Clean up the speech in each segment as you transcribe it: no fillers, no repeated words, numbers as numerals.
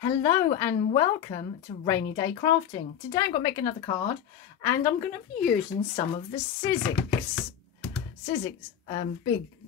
Hello and welcome to Rainy Day Crafting. Today I'm going to make another card and I'm going to be using some of the Sizzex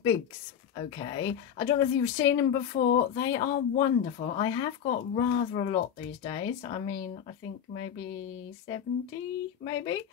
Bigz. Okay, I don't know if you've seen them before. They are wonderful. I have got rather a lot these days. I mean, I think maybe 70 maybe.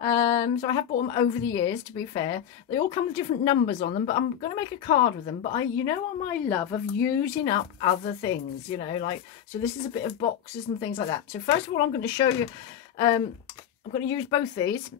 So I have bought them over the years, to be fair. They all come with different numbers on them, but I'm going to make a card with them. But you know my love of using up other things, you know, like, so this is a bit of boxes and things like that. So first of all, I'm going to show you, I'm going to use both these.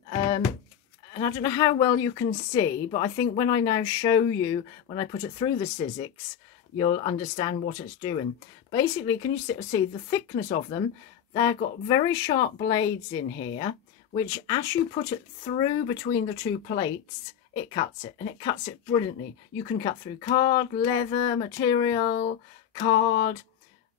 And I don't know how well you can see, but I think when I now show you, when I put it through the Sizzex, you'll understand what it's doing. Basically, can you see the thickness of them? They've got very sharp blades in here, which as you put it through between the two plates, it cuts it, and it cuts it brilliantly. You can cut through card, leather, material, card.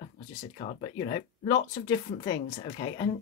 I just said card, but you know, lots of different things. Okay, and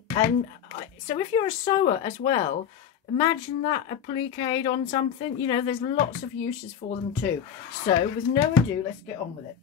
so if you're a sewer as well, imagine that, a applique on something, you know, there's lots of uses for them too. So with no ado, let's get on with it.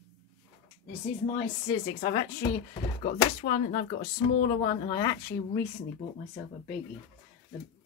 This is my Sizzex. I've actually got this one and I've got a smaller one, and I actually recently bought myself a biggie,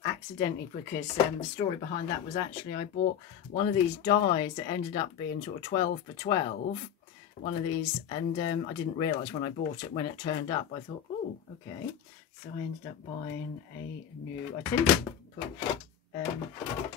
accidentally, because the story behind that was actually I bought one of these dies that ended up being sort of 12 by 12, one of these, and I didn't realise when I bought it, when it turned up, I thought, oh, okay. So I ended up buying a new, I tend to put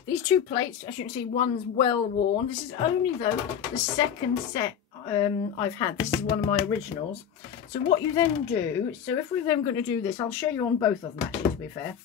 these two plates, as you can see, one's well worn. This is only, though, the second set I've had. This is one of my originals. So what you then do, so if we're then going to do this, I'll show you on both of them, actually, to be fair.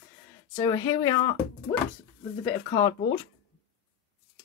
So here we are, whoops, with a bit of cardboard.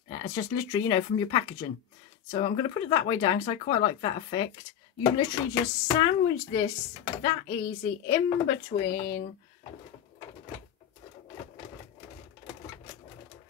It's just literally, you know, from your packaging. So I'm going to put it that way down because I quite like that effect. You literally just sandwich this that easy in between.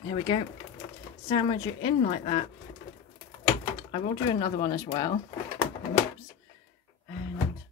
There we go. Sandwich it in like that. I will do another one as well. Oops. And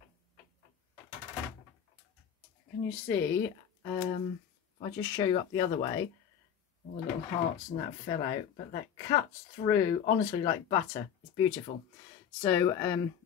can you see, I just show you up the other way, all the little hearts and that fell out, but that cuts through honestly like butter. It's beautiful. So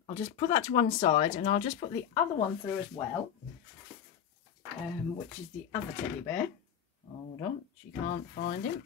I'll just put that to one side, and I'll just put the other one through as well, which is the other teddy bear. Hold on, she can't find him.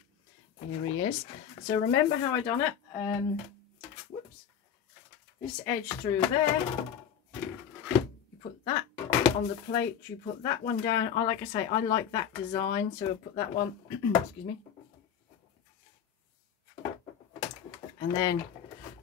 Here he is. So remember how I done it. Whoops. This edge through there. You put that on the plate. You put that one down. Like I say, I like that design, so I'll put that one. Excuse me. And then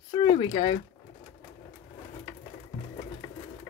through we go.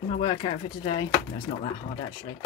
My workout for today. No, it's not that hard actually.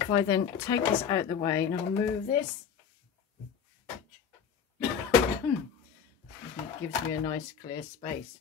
If I then take this out of the way and I'll move this, it gives me a nice clear space.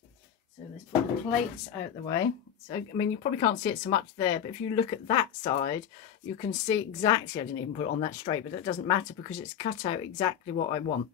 So let's put the plates out the way. So I mean, you probably can't see it so much there, but if you look at that side, you can see exactly. I didn't even put it on that straight, but it doesn't matter because it's cut out exactly what I want.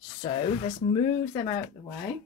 So let's move them out the way,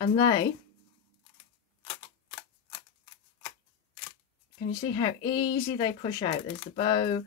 and they. Can you see how easy they push out? There's the bow,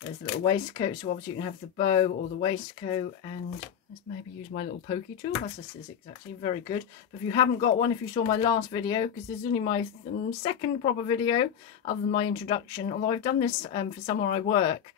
there's the little waistcoat, so obviously you can have the bow or the waistcoat, and let's maybe use my little pokey tool. That's a Sizzex, actually, very good. But if you haven't got one, if you saw my last video, because this is only my second proper video other than my introduction, although I've done this for somewhere I work,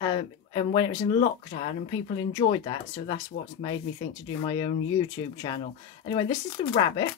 and when it was in lockdown, and people enjoyed that, so that's what's made me think to do my own YouTube channel. Anyway, this is the rabbit.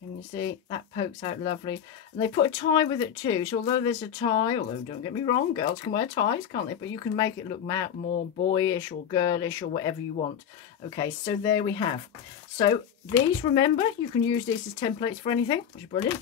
And you see that pokes out lovely, and they put a tie with it too. So although there's a tie, although don't get me wrong, girls can wear ties, can't they? But you can make it look more boyish or girlish or whatever you want. Okay, so there we have. So these, remember, you can use these as templates for anything, which is brilliant.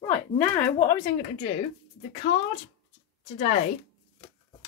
Right, now what I was then going to do, the card today,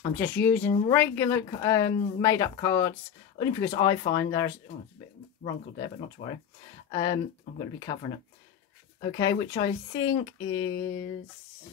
I'm just using regular made up cards, only because I find there's, oh, it's a bit runkled there, but not to worry. I'm going to be covering it. Okay, which I think is,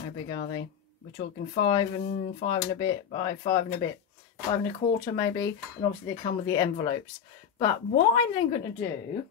how big are they? We're talking 5 and a bit by 5 and a bit, 5 1/4 maybe, and obviously they come with the envelopes. But what I'm then going to do,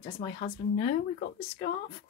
does my husband know we've got the scarf?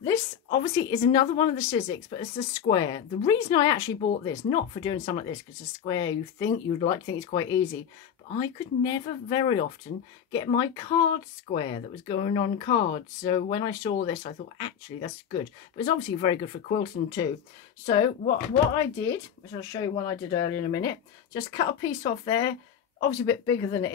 This obviously is another one of the Sizzex, but it's a square. The reason I actually bought this, not for doing something like this, because a square you'd like to think it's quite easy, but I could never very often get my card square that was going on cards. So when I saw this, I thought, actually, that's good. But it's obviously very good for quilting too. So what I did, which I'll show you one I did earlier in a minute, just cut a piece off there, obviously a bit bigger than it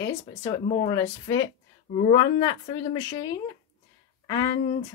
is, but so it more or less fit. Run that through the machine, and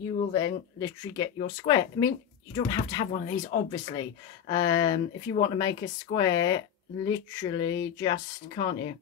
you will then literally get your square. I mean, you don't have to have one of these, obviously. If you want to make a square, literally just, can't you?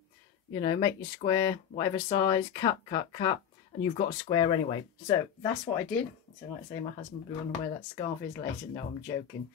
You know, make your square, whatever size, cut, and you've got a square anyway. So that's what I did. So like I say, my husband will be wondering where that scarf is later. No, I'm joking.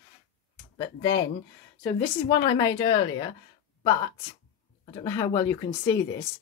But then, so this is one I made earlier, but I don't know how well you can see this.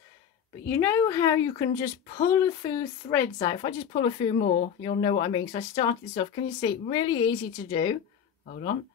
But you know how you can just pull a few threads out? If I just pull a few more, you'll know what I mean. Because I started this off. Can you see? Really easy to do. Hold on.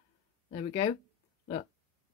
There we go. Look.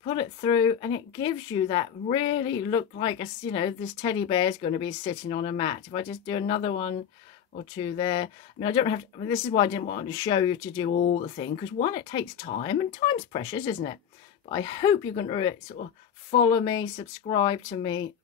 Pull it through, and it gives you that really look like, a, you know, this teddy bear is going to be sitting on a mat. If I just do another one or two there. I mean, I don't have to. I mean, this is why I didn't want to show you to do all the thing. Because one, it takes time. And time's precious, isn't it? But I hope you're going to sort of follow me, subscribe to me.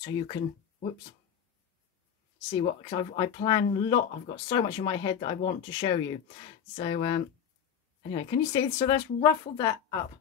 So you can, whoops, see what, because I plan a lot. I've got so much in my head that I want to show you. So anyway, can you see? So that's ruffled that up.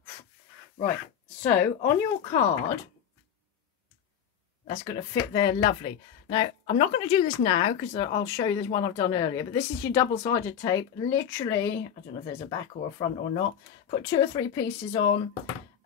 Right, so on your card, that's going to fit there lovely. Now, I'm not going to do this now because I'll show you this one I've done earlier. But this is your double-sided tape. Literally, I don't know if there's a back or a front or not. Put 2 or 3 pieces on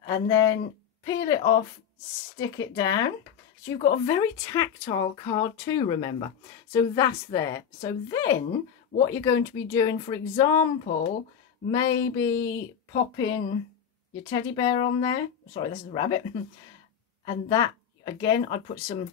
and then peel it off, stick it down. So you've got a very tactile card too, remember. So that's there. So then what you're going to be doing, for example, maybe popping your teddy bear on there. Sorry, this is a rabbit. And that, again, I'd put some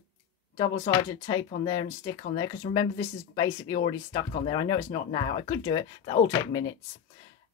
double-sided tape on there and stick on there. Because remember, this is basically already stuck on there. I know it's not now. I could do it. That'll take minutes.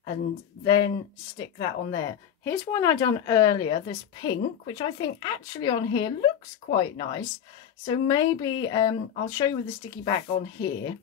And then stick that on there. Here's one I done earlier, this pink, which I think actually on here looks quite nice. So maybe I'll show you with the sticky back on here.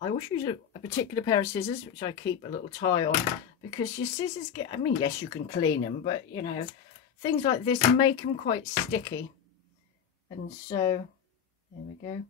I always use a particular pair of scissors, which I keep a little tie on, because your scissors get, I mean, yes, you can clean them, but, you know, things like this make them quite sticky. And so, there we go.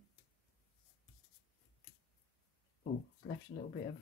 Oh, left a little bit of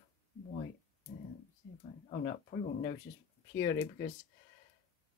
white there. See if oh no, probably won't notice purely because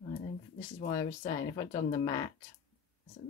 right, then this is why I was saying if I'd done the matte, it's a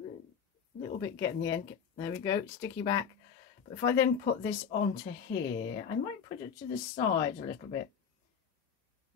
little bit getting the end. There we go, sticky back. But if I then put this onto here, I might put it to the side a little bit.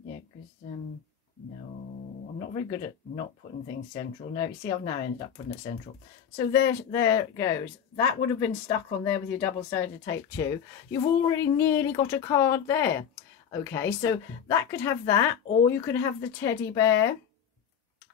Yeah, because no, I'm not very good at not putting things central. No, you see, I've now ended up putting it central. So there it goes. That would have been stuck on there with your double-sided tape too. You've already nearly got a card there. Okay, so that could have that, or you could have the teddy bear.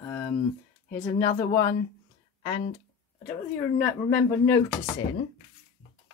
Here's another one. And I don't know if you remember noticing,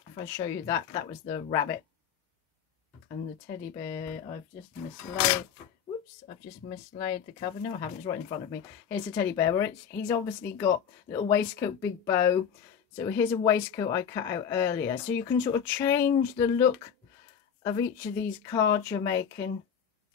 if I show you that, that was the rabbit. And the teddy bear, I've just mislaid. Whoops, I've just mislaid the cover. No, I haven't. It's right in front of me. Here's the teddy bear. Where he's obviously got a little waistcoat, big bow. So here's a waistcoat I cut out earlier. So you can sort of change the look of each of these cards you're making.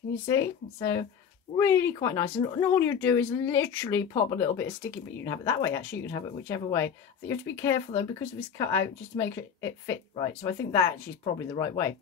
Can you see? So really quite nice. And all you do is literally pop a little bit of sticky, but you can have it that way. Actually, you can have it whichever way. I think you have to be careful though, because of it's cut out, just to make it fit right. So I think that actually is probably the right way.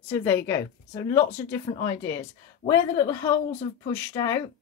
So there you go. So lots of different ideas. Where the little holes have pushed out,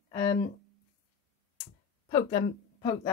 poke them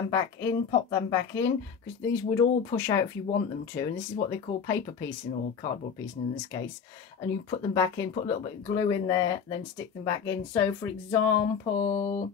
back in, pop them back in, because these would all push out if you want them to. And this is what they call paper piecing, or cardboard piecing in this case. And you put them back in, put a little bit of glue in there, then stick them back in. So for example,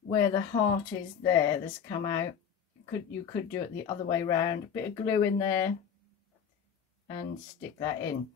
where the heart is there, that's come out, you could do it the other way around. A bit of glue in there and stick that in.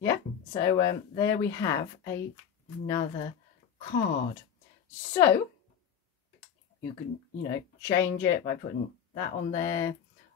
Yeah, so there we have another card. So you can, you know, change it by putting that on there,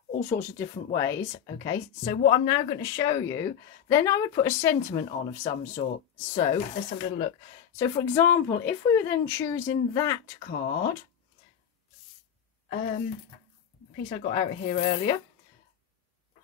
all sorts of different ways. Okay, so what I'm now going to show you, then I would put a sentiment on of some sort. So let's have a little look. So for example, if we were then choosing that card, piece I got out here earlier,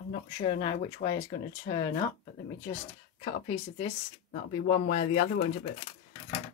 I'm not sure now which way it's going to turn up, but let me just cut a piece of this. That'll be one way or the other, won't it? But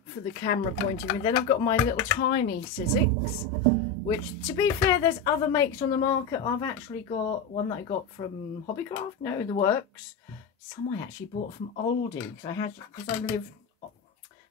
for the camera point of view. Then I've got my little tiny Sizzex, which, to be fair, there's other makes on the market. I've actually got one that I got from Hobbycraft, no, the Works. Some I actually bought from Aldi, because I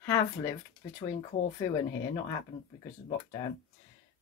have lived between Corfu and here. Not happened because of lockdown,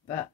but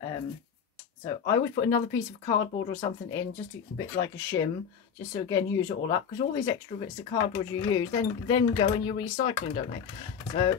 so I always put another piece of cardboard or something in, just a bit like a shim, just so again use it all up, because all these extra bits of cardboard you use then go in your recycling, don't they? So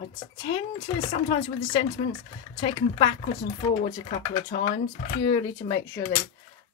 I tend to sometimes with the sentiments take them backwards and forwards a couple of times, purely to make sure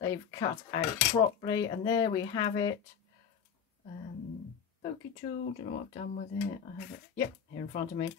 they've cut out properly. And there we have it. Pokey tool, don't know what I've done with it. I have it, yep, here in front of me.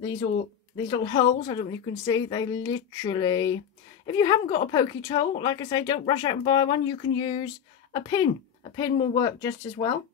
These little holes, I don't know if you can see, they literally, if you haven't got a pokey tool, like I say, don't rush out and buy one. You can use a pin. A pin will work just as well.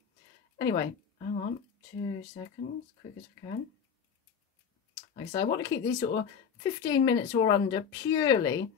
Anyway, hang on 2 seconds, quick as I can. Like I say, I want to keep these sort of 15 minutes or under, purely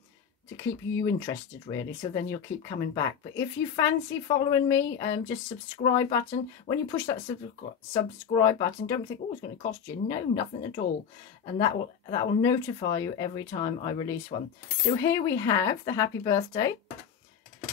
to keep you interested, really, so then you'll keep coming back. But if you fancy following me, just subscribe button. When you push that subscribe button, don't think, oh, it's going to cost you. No, nothing at all. And that will notify you every time I release one. So here we have the happy birthday.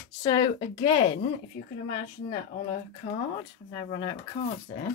So again, if you can imagine that on a card, I've now run out of cards there.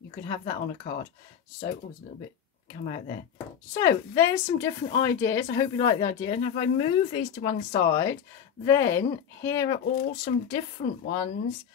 You could have that on a card. So it was a little bit come out there. So there's some different ideas. I hope you like the idea. And if I move these to one side, then here are all some different ones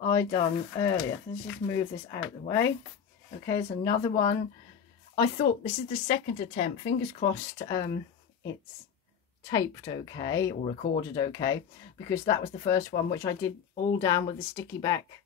I done earlier. Let's just move this out of the way. Okay, there's another one. I thought this is the second attempt. Fingers crossed it's taped okay or recorded okay, because that was the first one which I did all down with the sticky back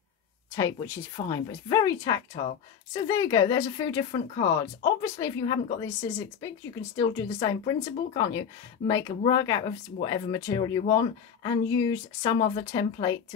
tape, which is fine, but it's very tactile. So there you go, there's a few different cards. Obviously, if you haven't got these Sizzex Bigz, you can still do the same principle, can't you? Make a rug out of whatever material you want and use some other template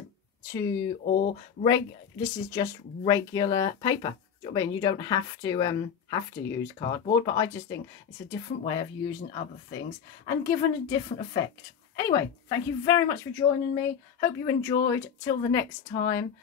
this is just regular paper. Do you know what I mean? You don't have to use cardboard, but I just think it's a different way of using other things and given a different effect. Anyway, thank you very much for joining me. Hope you enjoyed. Till the next time,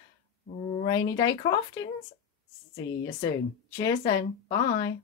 rainy day craftings. See you soon. Cheers then. Bye.